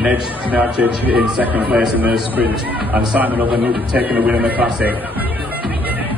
Nejc Žnidarčič in second place in the sprint, and Simon Upland taking the win in the classic.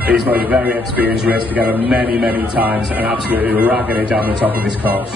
These boys are very experienced, raced together many, many times and absolutely ragging it down the top of this course.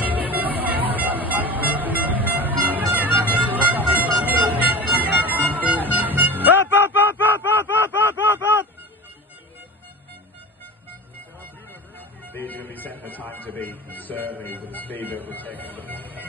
These are going to be set for time to beat, certainly with the speed that we're taking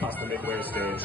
past the midway stage.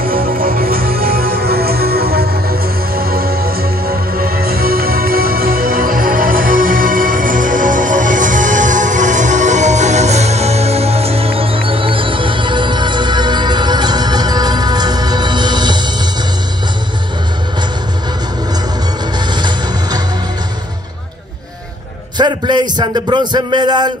Third place and the bronze medal,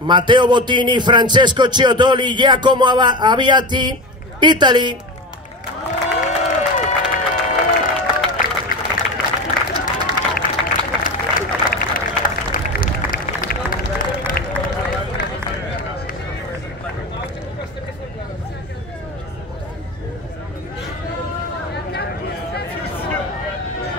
Matteo Bottini, Francesco Ciottoli, Giacomo Aviati, Italy.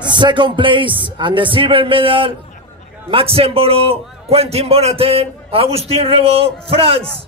Second place and the silver medal, Maxime Bolo, Quentin Bonatin, Agustin Rebo, France.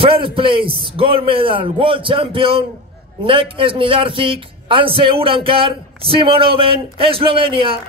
First place, gold medal, world champion, Nejc Žnidarčič, Anže Urankar, Simonoven, Slovenia.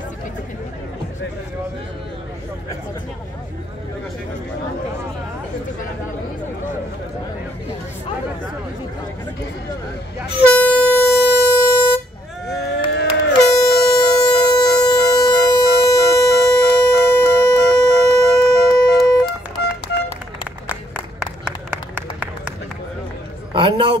And now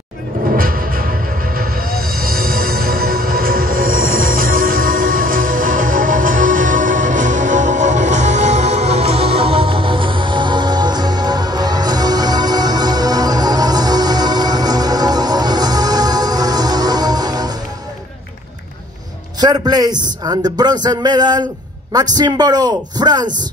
third place and the bronze medal, Maxime Bolo, France.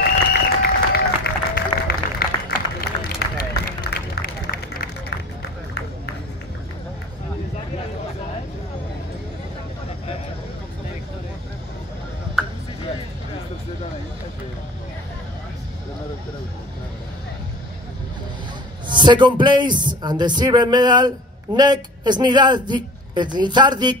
Second place and the silver medal, Nejc Žnidarčič,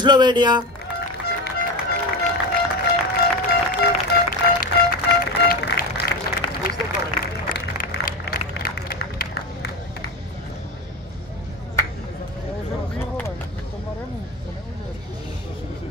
Slovenia.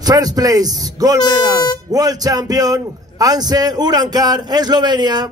First place, gold medal, world champion, Anže Urankar, Slovenia.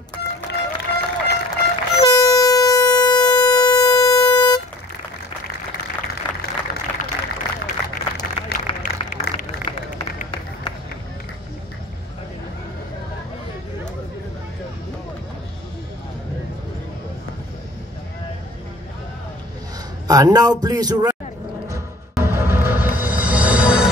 And now please...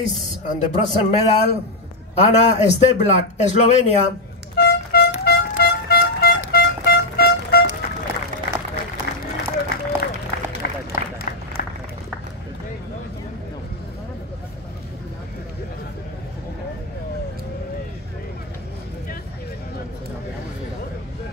place and the bronze medal, Ana Šteblaj, Slovenia.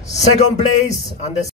Second place and the